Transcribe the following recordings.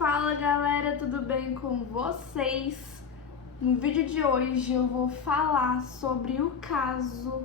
Fala galera, tudo bem com vocês? No vídeo de hoje eu vou falar sobre o caso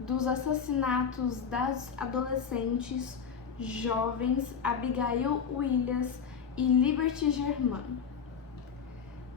dos assassinatos das adolescentes jovens Abigail Williams e Liberty Germain.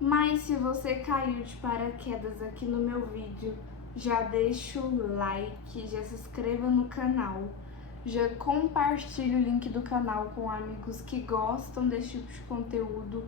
Mas se você caiu de paraquedas aqui no meu vídeo, já deixa o like, já se inscreva no canal, já compartilhe o link do canal com amigos que gostam desse tipo de conteúdo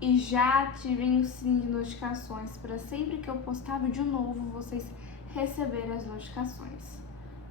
e já ativem o sininho de notificações para sempre que eu postar vídeo novo vocês receberem as notificações.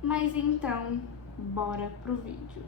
Mas então, bora pro vídeo.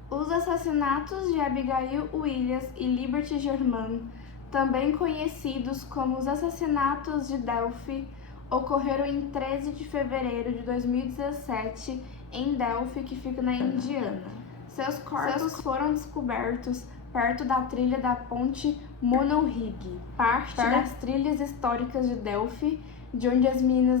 Os assassinatos de Abigail Williams e Liberty Germain, também conhecidos como os assassinatos de Delphi, ocorreram em 13 de fevereiro de 2017 em Delphi, que fica na Indiana. Seus corpos foram descobertos perto da trilha da ponte Monongahela, parte das trilhas históricas de Delphi, de onde as meninas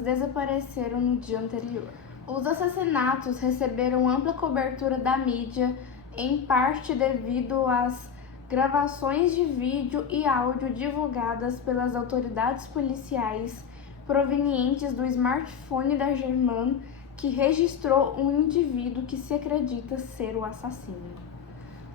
desapareceram no dia anterior. Os assassinatos receberam ampla cobertura da mídia, em parte devido às gravações de vídeo e áudio divulgadas pelas autoridades policiais provenientes do smartphone da Germain, que registrou um indivíduo que se acredita ser o assassino.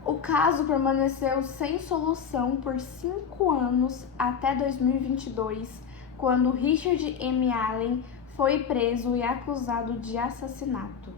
O caso permaneceu sem solução por 5 anos até 2022, quando Richard M. Allen foi preso e acusado de assassinato,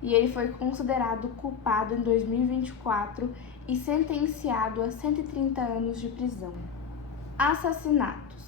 e ele foi considerado culpado em 2024 e sentenciado a 130 anos de prisão. Assassinatos.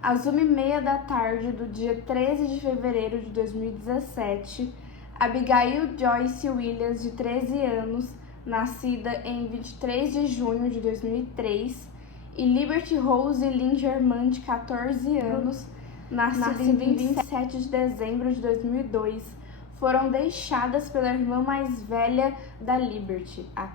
Às 1h30 da tarde do dia 13 de fevereiro de 2017, Abigail Joyce Williams, de 13 anos, nascida em 23 de junho de 2003, e Liberty Rose Lynn Germain, de 14 anos, nascida em 27 de dezembro de 2002, foram deixadas pela irmã mais velha da Liberty, a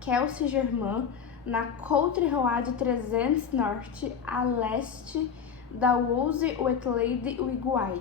Kelsey Germain, na Country Road 300 Norte, a leste da Wolsey Wheatley Wiguai.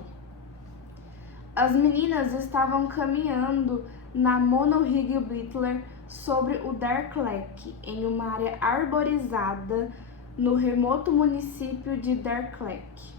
As meninas estavam caminhando na Monongahela Butler sobre o Dark Lake, em uma área arborizada no remoto município de Dark Lake.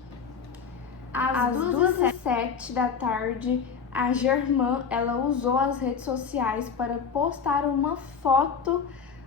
Às 2h07 da tarde, a Germain usou as redes sociais para postar uma foto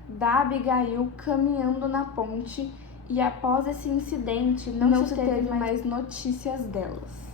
da Abigail caminhando na ponte, e após esse incidente não se teve mais notícias delas.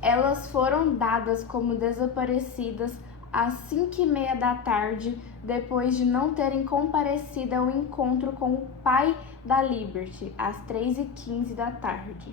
Elas foram dadas como desaparecidas às 5h30 da tarde, depois de não terem comparecido ao encontro com o pai da Liberty, às 3h15 da tarde.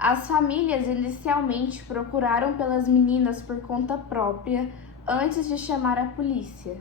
As famílias inicialmente procuraram pelas meninas por conta própria antes de chamar a polícia.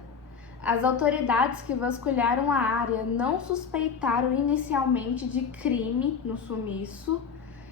As autoridades que vasculharam a área não suspeitaram inicialmente de crime no sumiço,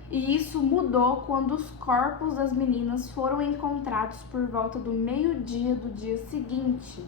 e isso mudou quando os corpos das meninas foram encontrados por volta do meio-dia do dia seguinte,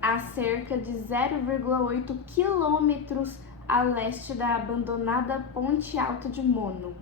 a cerca de 0,8 quilômetros a leste da abandonada Ponte Alta de Mono.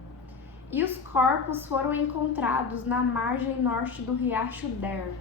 E os corpos foram encontrados na margem norte do riacho Dare.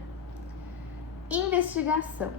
Investigação.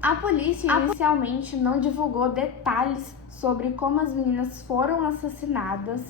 A polícia inicialmente não divulgou detalhes sobre como as meninas foram assassinadas.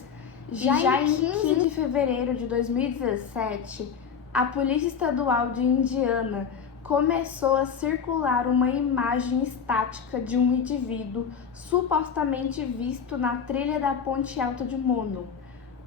Já em 15 de fevereiro de 2017, a Polícia Estadual de Indiana começou a circular uma imagem estática de um indivíduo supostamente visto na trilha da Ponte Alta de Mono,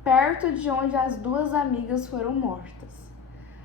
perto de onde as duas amigas foram mortas.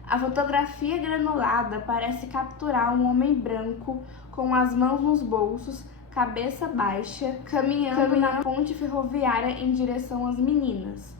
A fotografia granulada parece capturar um homem branco com as mãos nos bolsos, cabeça baixa, caminhando na ponte ferroviária em direção às meninas.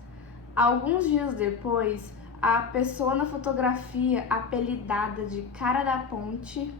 Alguns dias depois, a pessoa na fotografia, apelidada de Cara da Ponte,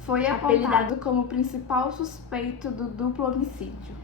foi apontado como principal suspeito do duplo homicídio.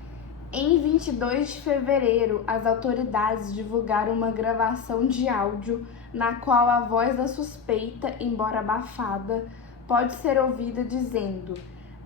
Em 22 de fevereiro, as autoridades divulgaram uma gravação de áudio na qual a voz da suspeita, embora abafada, pode ser ouvida dizendo: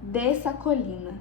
"Desça a colina".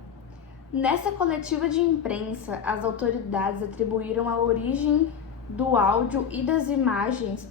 Nessa coletiva de imprensa, as autoridades atribuíram a origem do áudio e das imagens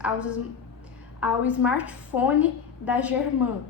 ao smartphone da Germain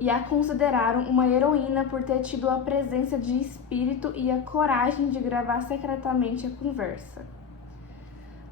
e a consideraram uma heroína por ter tido a presença de espírito e a coragem de gravar secretamente a conversa.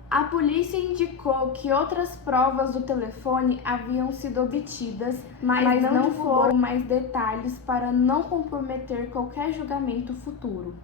A polícia indicou que outras provas do telefone haviam sido obtidas, mas não divulgou mais detalhes para não comprometer qualquer julgamento futuro.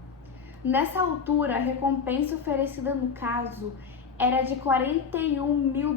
Nessa altura, a recompensa oferecida no caso era de $41 mil,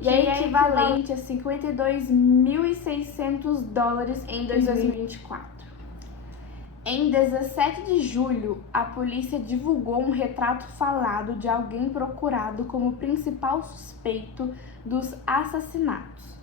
que é equivalente a $52.600 em 2024. Em 17 de julho, a polícia divulgou um retrato falado de alguém procurado como principal suspeito dos assassinatos.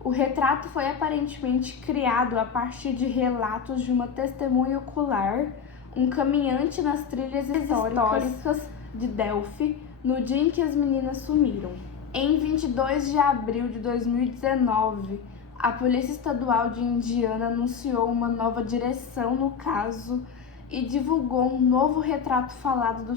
O retrato foi aparentemente criado a partir de relatos de uma testemunha ocular, um caminhante nas trilhas históricas de Delphi, no dia em que as meninas sumiram. Em 22 de abril de 2019, a Polícia Estadual de Indiana anunciou uma nova direção no caso e divulgou um novo retrato falado do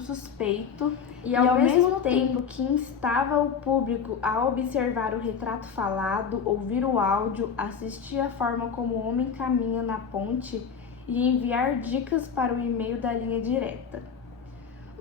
suspeito e ao mesmo tempo que instava o público a observar o retrato falado, ouvir o áudio, assistir à forma como o homem caminha na ponte e enviar dicas para o e-mail da linha direta.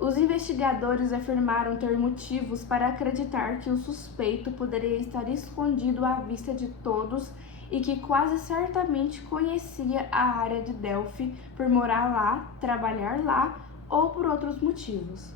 Os investigadores afirmaram ter motivos para acreditar que o suspeito poderia estar escondido à vista de todos e que quase certamente conhecia a área de Delphi por morar lá, trabalhar lá ou por outros motivos.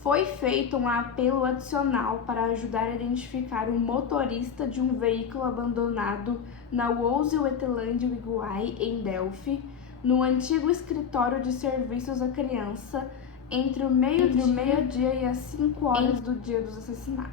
Foi feito um apelo adicional para ajudar a identificar o motorista de um veículo abandonado na Woodswetland Wiguai, em Delphi, no antigo escritório de serviços à criança, entre o meio-dia e as 5 horas do dia dos assassinatos.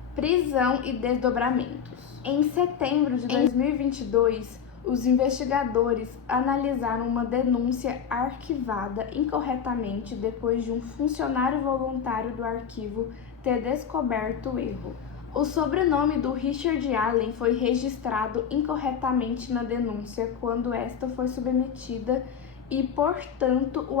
Prisão e desdobramentos. Em setembro de 2022, os investigadores analisaram uma denúncia arquivada incorretamente depois de um funcionário voluntário do arquivo ter descoberto o erro. O sobrenome do Richard Allen foi registrado incorretamente na denúncia quando esta foi submetida e, portanto, o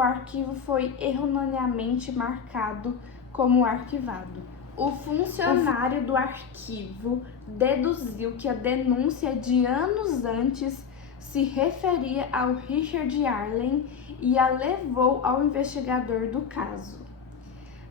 arquivo foi erroneamente marcado como arquivado. O funcionário do arquivo deduziu que a denúncia de anos antes se referia ao Richard Allen e a levou ao investigador do caso.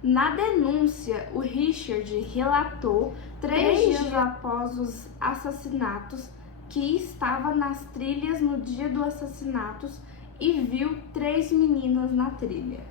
Na denúncia, o Richard relatou 3 dias após os assassinatos que estava nas trilhas no dia dos assassinatos e viu 3 meninas na trilha.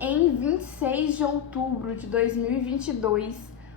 Em 26 de outubro de 2022,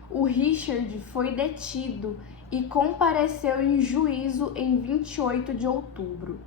o Richard foi detido e compareceu em juízo em 28 de outubro.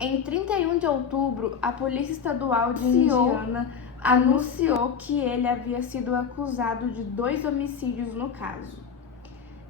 Em 31 de outubro, a Polícia Estadual de Indiana anunciou que ele havia sido acusado de 2 homicídios no caso.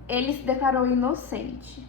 Ele se declarou inocente.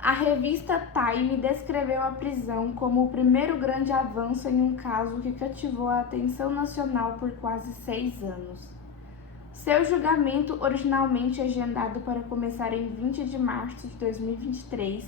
A revista Time descreveu a prisão como o primeiro grande avanço em um caso que cativou a atenção nacional por quase 6 anos. Seu julgamento, originalmente agendado para começar em 20 de março de 2023,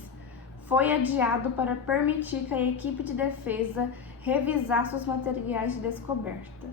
foi adiado para permitir que a equipe de defesa revisasse os materiais de descoberta.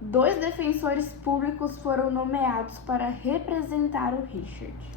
2 defensores públicos foram nomeados para representar o Richard.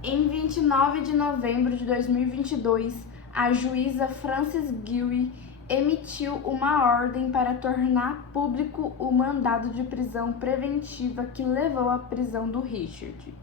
Em 29 de novembro de 2022, a juíza Frances Guy emitiu uma ordem para tornar público o mandado de prisão preventiva que levou à prisão do Richard.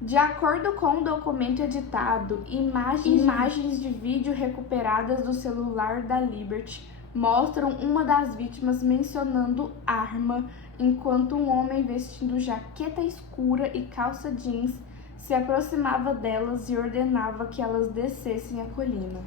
De acordo com o documento editado, imagens de vídeo recuperadas do celular da Liberty mostram uma das vítimas mencionando arma, enquanto um homem vestindo jaqueta escura e calça jeans se aproximava delas e ordenava que elas descessem a colina.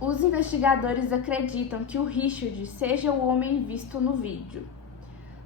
Os investigadores acreditam que o Richard seja o homem visto no vídeo.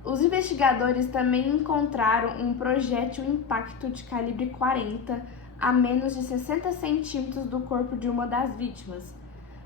Os investigadores também encontraram um projétil intacto de calibre 40 a menos de 60 centímetros do corpo de uma das vítimas,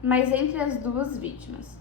mas entre as 2 vítimas.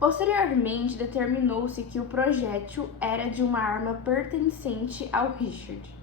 Posteriormente, determinou-se que o projétil era de uma arma pertencente ao Richard.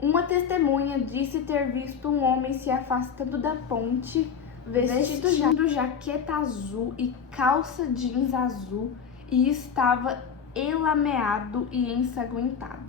Uma testemunha disse ter visto um homem se afastando da ponte, vestindo jaqueta azul e calça jeans azul, e estava elameado e ensanguentado.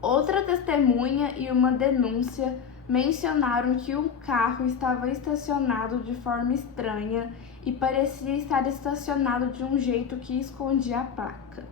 Outra testemunha e uma denúncia mencionaram que o carro estava estacionado de forma estranha e parecia estar estacionado de um jeito que escondia a placa.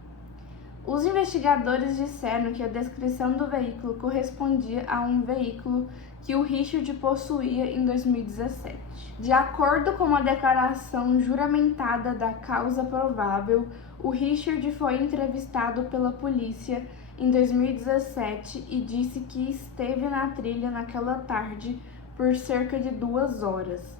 Os investigadores disseram que a descrição do veículo correspondia a um veículo que o Richard possuía em 2017. De acordo com a declaração juramentada da causa provável, o Richard foi entrevistado pela polícia em 2017 e disse que esteve na trilha naquela tarde por cerca de 2 horas.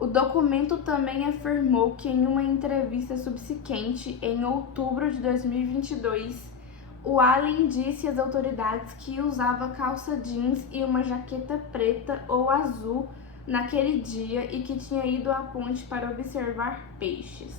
O documento também afirmou que em uma entrevista subsequente, em outubro de 2022, o Allen disse às autoridades que usava calça jeans e uma jaqueta preta ou azul naquele dia e que tinha ido à ponte para observar peixes.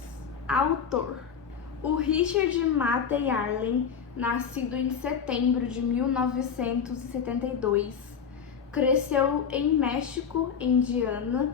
Autor: o Richard Matei Allen, nascido em setembro de 1972, cresceu em México, Indiana,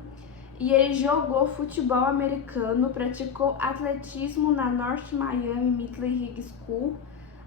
e ele jogou futebol americano, praticou atletismo na North Miami Middle High School,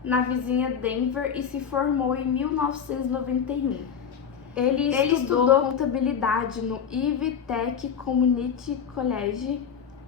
na vizinha Denver, e se formou em 1991. Ele estudou contabilidade no Ivy Tech Community College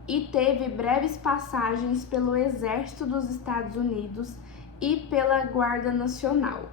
e teve breves passagens pelo Exército dos Estados Unidos e pela Guarda Nacional.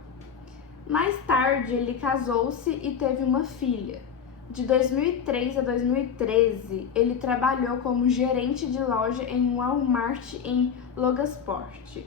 Mais tarde, ele casou-se e teve uma filha. De 2003 a 2013, ele trabalhou como gerente de loja em um Walmart em Logansport,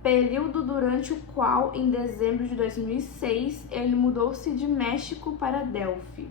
período durante o qual, em dezembro de 2006, ele mudou-se de México para Delphi.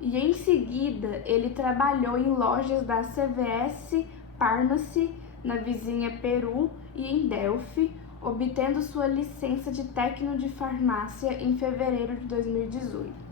E em seguida, ele trabalhou em lojas da CVS Pharmacy, na vizinha Peru e em Delphi, obtendo sua licença de técnico de farmácia em fevereiro de 2018.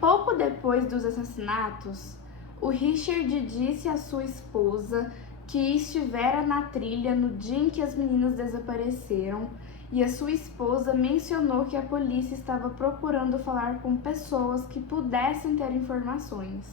Pouco depois dos assassinatos, o Richard disse à sua esposa que estivera na trilha no dia em que as meninas desapareceram, e a sua esposa mencionou que a polícia estava procurando falar com pessoas que pudessem ter informações.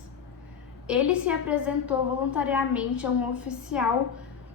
Ele se apresentou voluntariamente a um oficial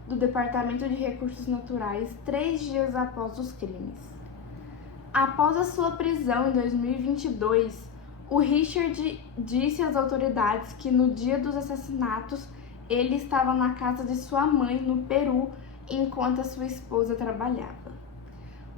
do Departamento de Recursos Naturais 3 dias após os crimes. Após a sua prisão em 2022, o Richard disse às autoridades que no dia dos assassinatos ele estava na casa de sua mãe no Peru enquanto a sua esposa trabalhava.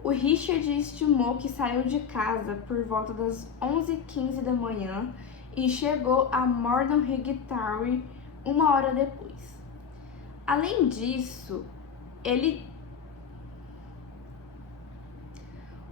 O Richard estimou que saiu de casa por volta das 11h15 da manhã e chegou a Morden Rig Tower 1 hora depois. Além disso,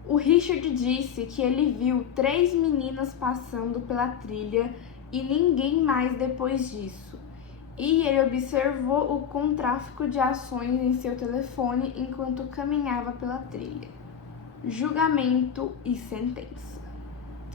o Richard disse que ele viu 3 meninas passando pela trilha e ninguém mais depois disso. E ele observou o tráfico de ações em seu telefone enquanto caminhava pela trilha. Julgamento e sentença.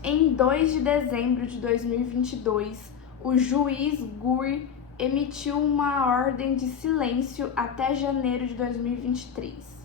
Em 2 de dezembro de 2022, o juiz Gurry emitiu uma ordem de silêncio até janeiro de 2023.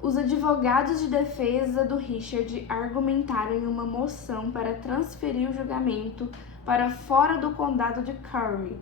Os advogados de defesa do Richard argumentaram em uma moção para transferir o julgamento para fora do condado de Curry,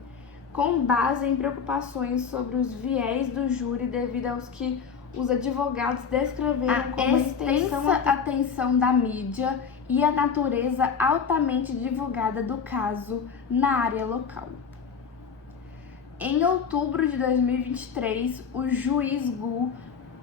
com base em preocupações sobre os viés do júri devido aos que os advogados descreveram como a extensa atenção da mídia e a natureza altamente divulgada do caso na área local. Em outubro de 2023, o juiz Gu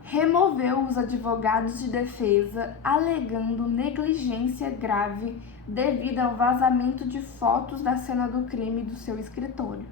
removeu os advogados de defesa, alegando negligência grave devido ao vazamento de fotos da cena do crime do seu escritório.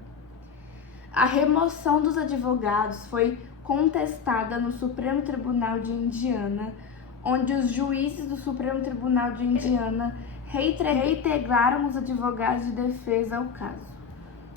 A remoção dos advogados foi contestada no Supremo Tribunal de Indiana, onde os juízes do Supremo Tribunal de Indiana reintegraram os advogados de defesa ao caso.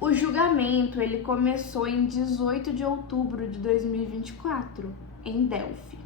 O julgamento ele começou em 18 de outubro de 2024, em Delphi.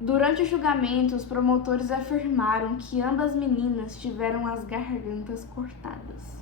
Durante o julgamento, os promotores afirmaram que ambas meninas tiveram as gargantas cortadas.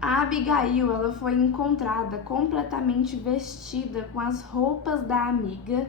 A Abigail ela foi encontrada completamente vestida com as roupas da amiga,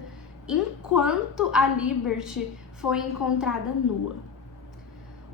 enquanto a Liberty foi encontrada nua.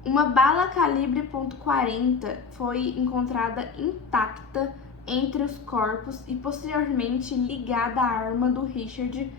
Uma bala calibre .40 foi encontrada intacta entre os corpos e posteriormente ligada à arma do Richard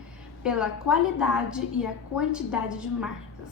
pela qualidade e a quantidade de marcas,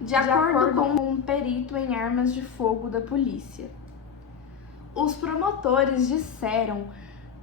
de acordo com um perito em armas de fogo da polícia. Os promotores disseram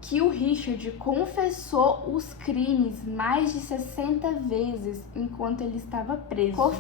que o Richard confessou os crimes mais de 60 vezes enquanto ele estava preso,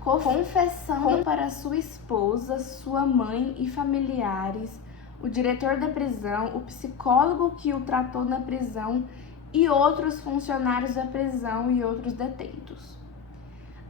confessando para sua esposa, sua mãe e familiares, o diretor da prisão, o psicólogo que o tratou na prisão e outros funcionários da prisão e outros detentos.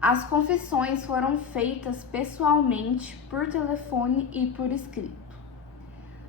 As confissões foram feitas pessoalmente, por telefone e por escrito.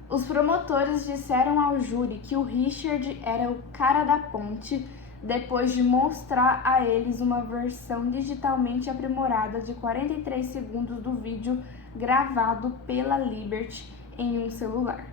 Os promotores disseram ao júri que o Richard era o cara da ponte depois de mostrar a eles uma versão digitalmente aprimorada de 43 segundos do vídeo gravado pela Liberty em um celular.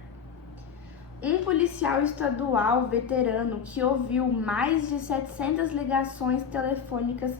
Um policial estadual veterano que ouviu mais de 700 ligações telefônicas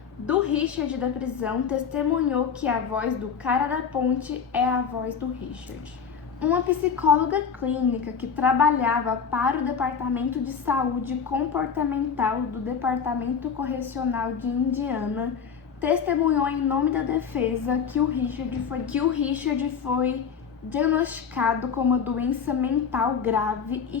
do Richard da prisão testemunhou que a voz do cara da ponte é a voz do Richard. Uma psicóloga clínica que trabalhava para o Departamento de Saúde Comportamental do Departamento Correcional de Indiana testemunhou em nome da defesa que o Richard foi diagnosticado com uma doença mental grave e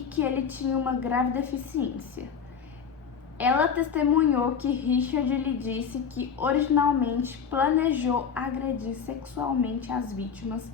que ele tinha uma grave deficiência. Ela testemunhou que Richard lhe disse que originalmente planejou agredir sexualmente as vítimas,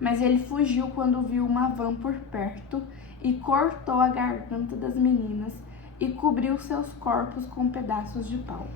mas ele fugiu quando viu uma van por perto e cortou a garganta das meninas e cobriu seus corpos com pedaços de pau.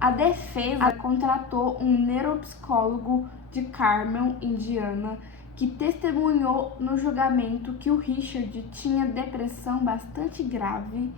A defesa contratou um neuropsicólogo de Carmel, Indiana, que testemunhou no julgamento que o Richard tinha depressão bastante grave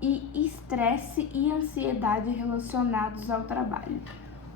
e estresse e ansiedade relacionados ao trabalho.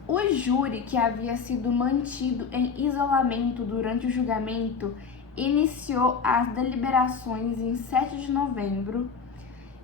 O júri, que havia sido mantido em isolamento durante o julgamento, iniciou as deliberações em 7 de novembro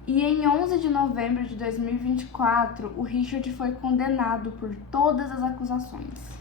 e em 11 de novembro de 2024, o Richard foi condenado por todas as acusações.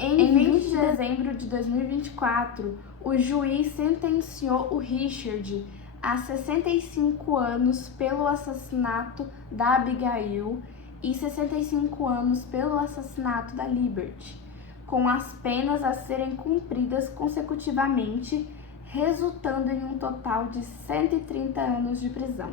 Em 20 de dezembro de 2024, o juiz sentenciou o Richard a 65 anos pelo assassinato da Abigail e 65 anos pelo assassinato da Liberty, com as penas a serem cumpridas consecutivamente, resultando em um total de 130 anos de prisão.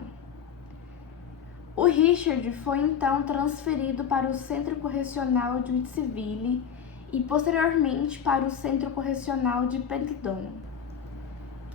O Richard foi então transferido para o Centro Correcional de Whitsville e posteriormente para o Centro Correcional de Pendleton.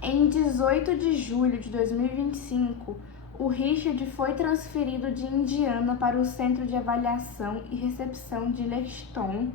Em 18 de julho de 2025, o Richard foi transferido de Indiana para o Centro de Avaliação e Recepção de Lexington,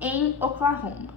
em Oklahoma,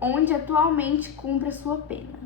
onde atualmente cumpre sua pena.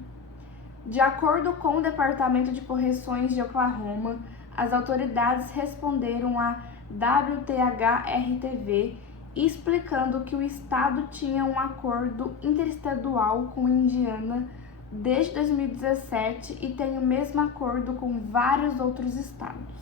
De acordo com o Departamento de Correções de Oklahoma, as autoridades responderam à WTHR-TV explicando que o estado tinha um acordo interestadual com Indiana desde 2017 e tem o mesmo acordo com vários outros estados.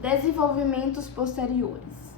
Desenvolvimentos posteriores.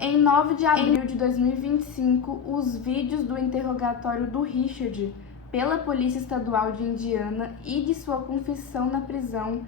Em 9 de abril de 2025, os vídeos do interrogatório do Richard pela Polícia Estadual de Indiana e de sua confissão na prisão,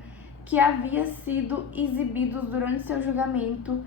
que havia sido exibidos durante seu julgamento,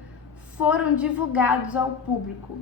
foram divulgados ao público.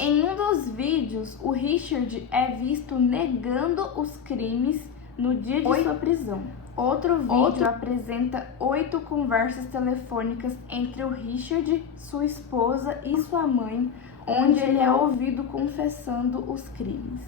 Em um dos vídeos, o Richard é visto negando os crimes no dia de sua prisão. Outro vídeo apresenta 8 conversas telefônicas entre o Richard, sua esposa e sua mãe, onde ele é ouvido confessando os crimes.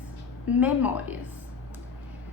Memórias.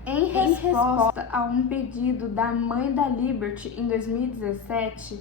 Em resposta a um pedido da mãe da Liberty em 2017,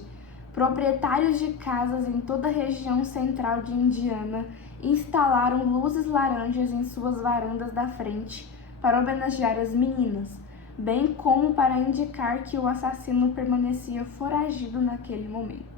proprietários de casas em toda a região central de Indiana instalaram luzes laranjas em suas varandas da frente para homenagear as meninas, bem como para indicar que o assassino permanecia foragido naquele momento.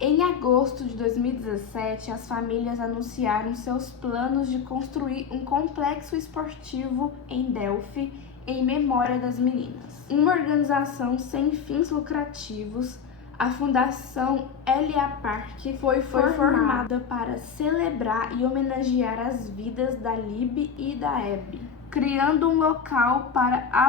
Em agosto de 2017, as famílias anunciaram seus planos de construir um complexo esportivo em Delphi em memória das meninas. Uma organização sem fins lucrativos, a Fundação Elia Park foi formada para celebrar e homenagear as vidas da Lib e da Abby. criando um local para a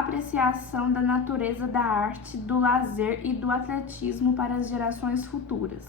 apreciação da natureza, da arte, do lazer e do atletismo para as gerações futuras.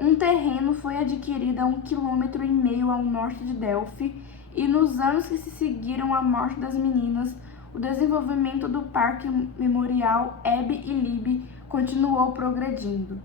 Um terreno foi adquirido a 1,5 km ao norte de Delphi e nos anos que se seguiram à morte das meninas, o desenvolvimento do Parque Memorial Hebe e Lib continuou progredindo.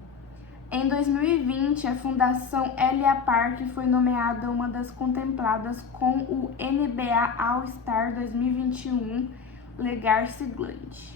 Em 2020, a Fundação Elia Park foi nomeada uma das contempladas com o NBA All-Star 2021 Legacy Gland.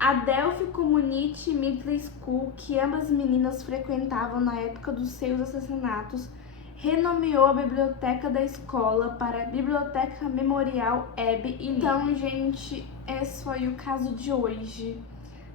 A Delphi Community Middle School, que ambas meninas frequentavam na época dos seus assassinatos, renomeou a biblioteca da escola para Biblioteca Memorial Hebe e Lib. Então, gente, esse foi o caso de hoje.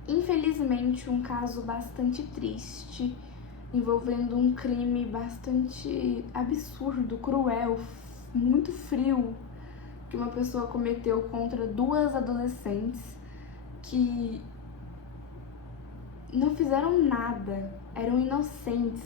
Infelizmente, um caso bastante triste, envolvendo um crime bastante absurdo, cruel, muito frio, que uma pessoa cometeu contra 2 adolescentes que não fizeram nada, eram inocentes.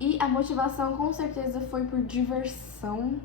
E a motivação com certeza foi por diversão.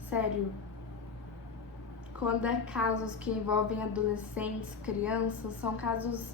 Sério. Quando é casos que envolvem adolescentes, crianças, são casos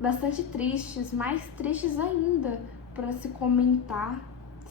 bastante tristes, mais tristes ainda para se comentar,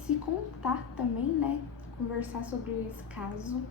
se contar também, né? Conversar sobre esse caso.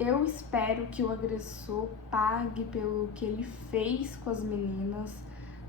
Eu espero que o agressor pague pelo que ele fez com as meninas,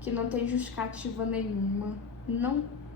que não tem justificativa nenhuma,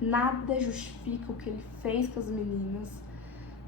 nada justifica o que ele fez com as meninas.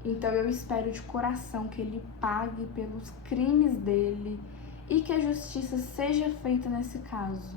Então eu espero de coração que ele pague pelos crimes dele e que a justiça seja feita nesse caso.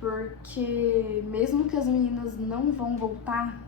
Porque mesmo que as meninas não vão voltar,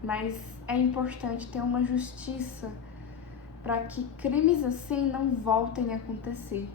mas é importante ter uma justiça para que crimes assim não voltem a acontecer.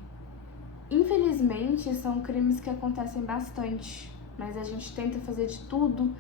Infelizmente, são crimes que acontecem bastante, mas a gente tenta fazer de tudo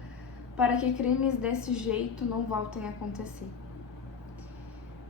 para que crimes desse jeito não voltem a acontecer.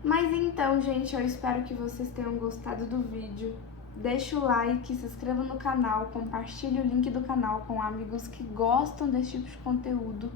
Mas então, gente, eu espero que vocês tenham gostado do vídeo. Deixa o like, se inscreva no canal, compartilhe o link do canal com amigos que gostam desse tipo de conteúdo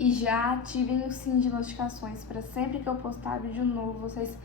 e já ativem o sininho de notificações para sempre que eu postar vídeo novo vocês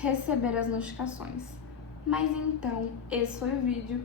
receberem as notificações. Mas então, esse foi o vídeo.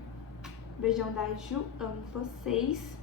Beijão da Ju, amo vocês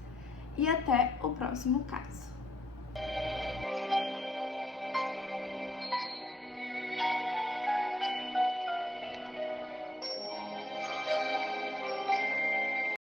e até o próximo caso.